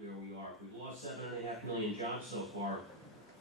where we are. We've lost 7.5 million jobs so far,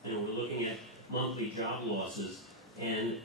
and we're looking at monthly job losses. And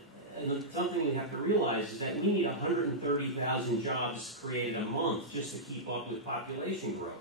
something we have to realize is that we need 130,000 jobs created a month just to keep up with population growth.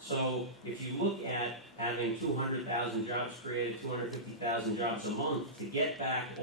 So if you look at having 200,000 jobs created, 250,000 jobs a month to get back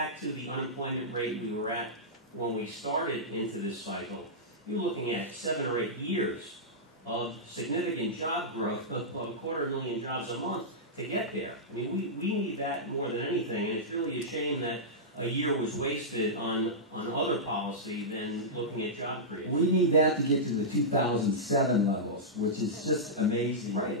to the unemployment rate we were at when we started into this cycle, you're looking at 7 or 8 years of significant job growth of 250,000 jobs a month to get there. I mean, we need that more than anything, and it's really a shame that a year was wasted on other policy than looking at job creation. We need that to get to the 2007 levels, which is just amazing. Right.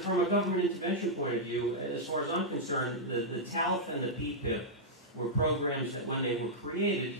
From a government intervention point of view, as far as I'm concerned, the TALF and the PPIP were programs that when they were created,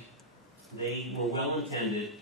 they were well intended,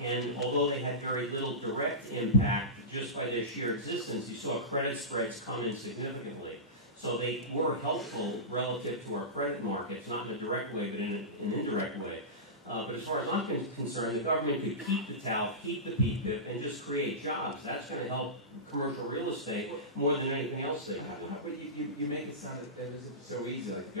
and although they had very little direct impact, just by their sheer existence, you saw credit spreads come in significantly. So they were helpful relative to our credit markets, not in a direct way, but in an indirect way. But as far as I'm concerned, the government could keep the TALF, keep the PPIP, and just create jobs. That's going to help commercial real estate more than anything else they can do. But you make it sound as if it's so easy, like the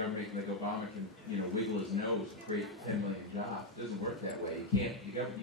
government, like Obama can, wiggle his nose and create 10 million jobs. It doesn't work that way. You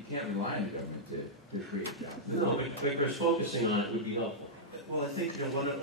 can't rely on the government to create jobs. No, but Vickers focusing on it would be helpful. Well, I think one of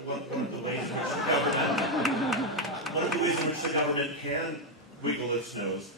the ways in which the government can wiggle its nose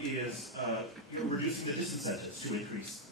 is reducing the disincentives to increase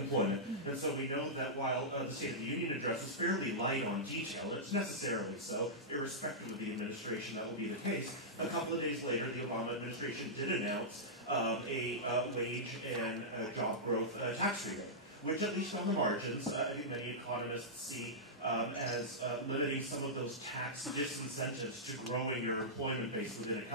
employment. And so we know that while the State of the Union address is fairly light on detail, and it's necessarily so, irrespective of the administration, that will be the case. A couple of days later, the Obama administration did announce a wage and job growth tax rebate, which at least on the margins, I think many economists see as limiting some of those tax disincentives to growing your employment base within a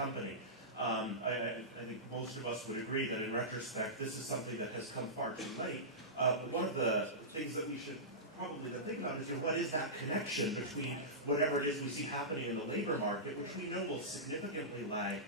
company. I think most of us would agree that in retrospect, this is something that has come far too late. But one of the things that we should probably think about is, what is that connection between whatever it is we see happening in the labor market, which we know will significantly lag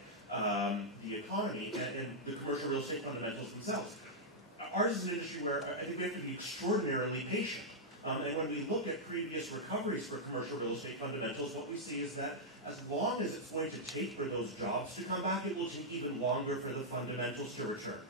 the economy, and the commercial real estate fundamentals themselves. Ours is an industry where I think we have to be extraordinarily patient. And when we look at previous recoveries for commercial real estate fundamentals, what we see is that as long as it's going to take for those jobs to come back, it will take even longer for the fundamentals to return.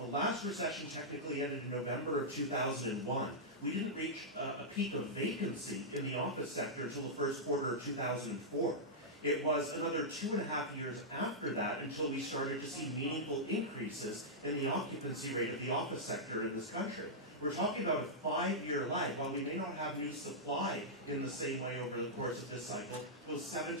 The last recession technically ended in November of 2001. We didn't reach a peak of vacancy in the office sector until the first quarter of 2004. It was another 2.5 years after that until we started to see meaningful increases in the occupancy rate of the office sector in this country. We're talking about a 5-year lag. While we may not have new supply in the same way over the course of this cycle, those 7 to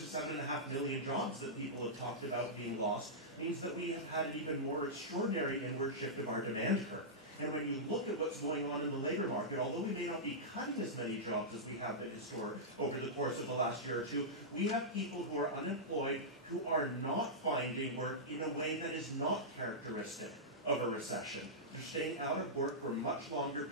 7.5 million jobs that people have talked about being lost means that we have had an even more extraordinary inward shift of our demand curve. And when you look at what's going on in the labor market, although we may not be cutting as many jobs as we have been historically over the course of the last year or two, we have people who are unemployed who are not finding work in a way that is not characteristic of a recession. They're staying out of work for much longer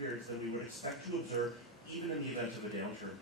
periods than we would expect to observe, even in the event of a downturn.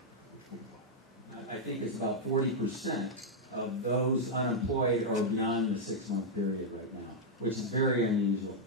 I think it's about 40% of those unemployed are beyond the 6-month period right now, which is very unusual.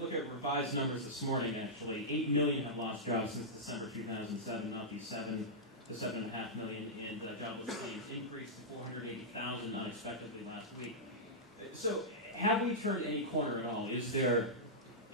Look at revised numbers this morning, actually. 8 million have lost jobs since December 2007, not the 7 to 7.5 million, and jobless claims increased to 480,000 unexpectedly last week. So, have we turned any corner at all? Is there,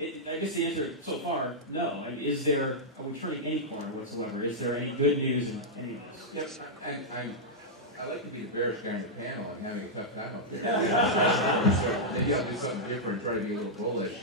I guess the answer so far, no. I mean, are we turning any corner whatsoever? Is there any good news in any of this? Yes, I like to be the bearish guy in the panel. I'm having a tough time up there. Maybe I'll do something different, try to be a little bullish.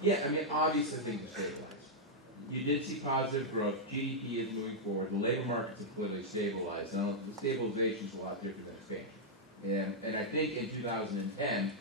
Yeah, I mean, obviously things are stabilized. You did see positive growth. GDP is moving forward. The labor markets have clearly stabilized. Now, the stabilization is a lot different than expansion. And I think in 2010,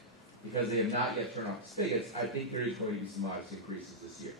because they have not yet turned off the spigots, I think there is going to be some modest increases this year.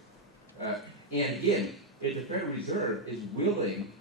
And again, if the Federal Reserve is willing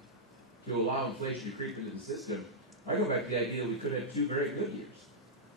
to allow inflation to creep into the system, I go back to the idea that we could have 2 very good years.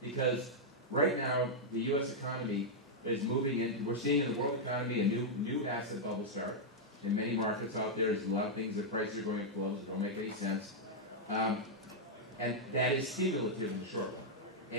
Because right now, the U.S. economy is moving in. We're seeing in the world economy a new asset bubble start. In many markets out there, there's a lot of things that prices are going to close that don't make any sense. And that is stimulative in the short run.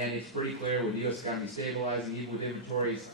And it's pretty clear with the U.S. economy stabilizing, even with inventories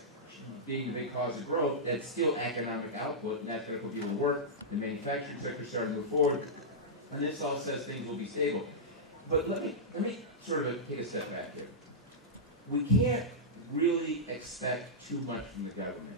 being the big cause of growth, that's still economic output, and that's going to put people to work. The manufacturing sector is starting to move forward, and this all says things will be stable. But let me sort of take a step back here. We can't really expect too much from the government.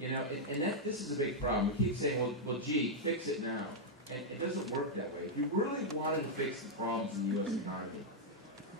You know, and this is a big problem. We keep saying, well, gee, fix it now. And it doesn't work that way. If you really wanted to fix the problems in the U.S. economy,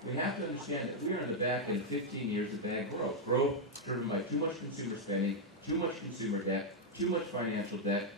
we have to understand that we are on the back end of 15 years of bad growth. Growth driven by too much consumer spending, too much consumer debt, too much financial debt,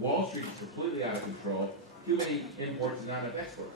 Wall Street is completely out of control, too many imports and not enough exports.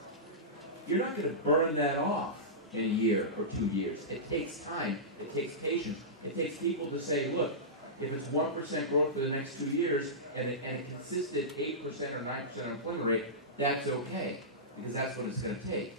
You're not going to burn that off in a year or 2 years. It takes time. It takes patience. It takes people to say, look, if it's 1% growth for the next 2 years and a consistent 8% or 9% unemployment rate, that's okay, because that's what it's going to take.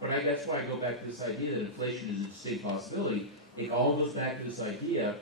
But that's why I go back to this idea that inflation is a distinct possibility. It all goes back to this idea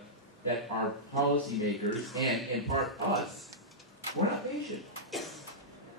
that our policymakers, and in part us, we're not patient.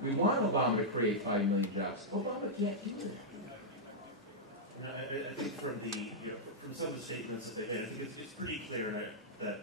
We want Obama to create 5 million jobs. Obama can't do it. I think from from some of the statements that they made, I think it's pretty clear that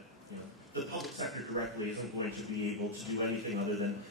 the public sector directly isn't going to be able to do anything other than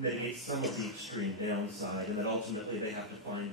mitigate some of the extreme downside, and that ultimately they have to find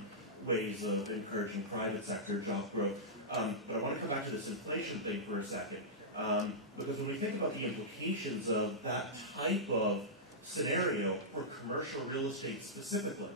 ways of encouraging private sector job growth. But I want to come back to this inflation thing for a second, because when we think about the implications of that type of scenario for commercial real estate specifically,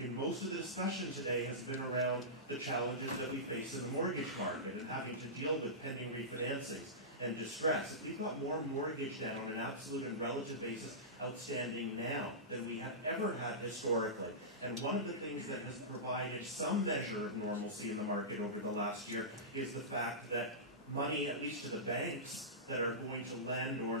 most of the discussion today has been around the challenges that we face in the mortgage market and having to deal with pending refinancings and distress. If we've got more mortgage debt on an absolute and relative basis outstanding now than we have ever had historically, and one of the things that has provided some measure of normalcy in the market over the last year is the fact that money, at least to the banks that are going to lend or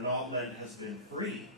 not lend, has been free.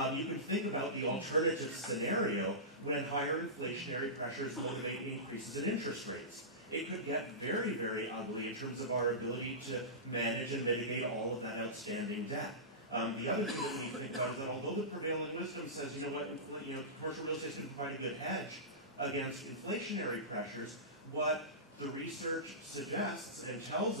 You can think about the alternative scenario when higher inflationary pressures motivate increases in interest rates. It could get very, very ugly in terms of our ability to manage and mitigate all of that outstanding debt. The other thing that we need to think about is that although the prevailing wisdom says, commercial real estate can provide a good hedge against inflationary pressures, what the research suggests and tells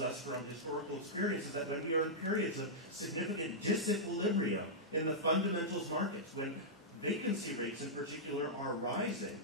us from historical experience is that when we are in periods of significant disequilibrium in the fundamentals markets, when vacancy rates in particular are rising,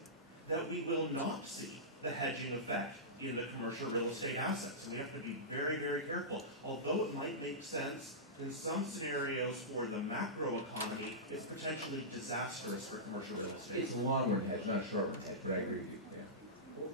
that we will not see the hedging effect in the commercial real estate assets. And we have to be very, very careful. Although it might make sense in some scenarios for the macro economy, it's potentially disastrous for commercial real estate. It's a long-run hedge, not a short-run hedge, but I agree with you.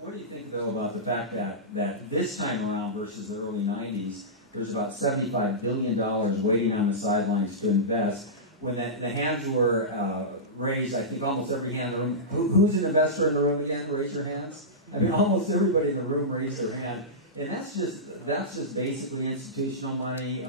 What do you think, though, about the fact that this time around versus the early 90s, there's about $75 billion waiting on the sidelines to invest? When the hands were raised, I think almost every hand in the room. Who's an investor in the room again? Raise your hands. I mean, almost everybody in the room raised their hand. And that's just basically institutional money,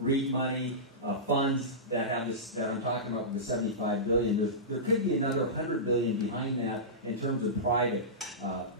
REIT money, funds that have this, that I'm talking about with the $75 billion. There could be another $100 billion behind that in terms of private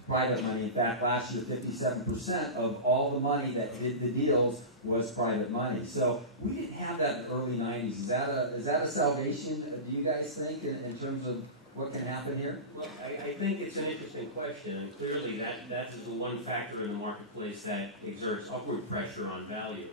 money. In fact, last year, 57% of all the money that did the deals was private money. So we didn't have that in the early 90s. Is that a salvation, do you guys think, in terms of what can happen here? Well, I think it's an interesting question, and clearly that is the one factor in the marketplace that exerts upward pressure on value.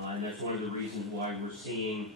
And that's one of the reasons why we're seeing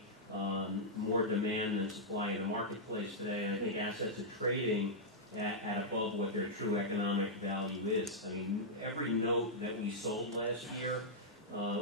more demand than supply in the marketplace today. And I think assets are trading at above what their true economic value is. I mean, every note that we sold last year,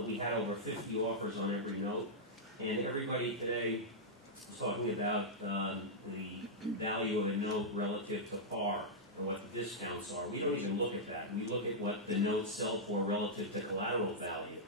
we had over 50 offers on every note. And everybody today is talking about the value of a note relative to par and what the discounts are. We don't even look at that. We look at what the notes sell for relative to collateral value.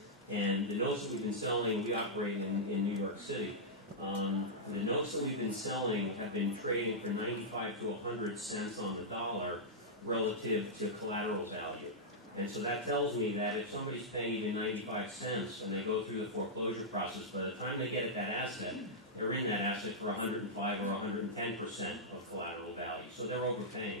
And the notes that we've been selling, we operate in New York City. The notes that we've been selling have been trading for 95 to 100 cents on the dollar relative to collateral value. And so that tells me that if somebody's paying even 95 cents and they go through the foreclosure process, by the time they get at that asset, they're in that asset for 105 or 110% of collateral value. So they're overpaying.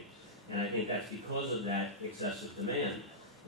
And I think that's because of that excessive demand.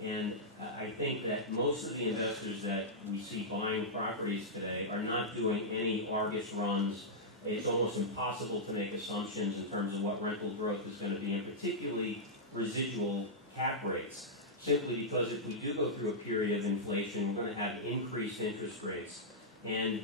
And I think that most of the investors that we see buying properties today are not doing any Argus runs. It's almost impossible to make assumptions in terms of what rental growth is going to be, and particularly residual cap rates. simply because if we do go through a period of inflation, we're going to have increased interest rates. And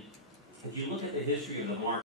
if you look at the history of the market,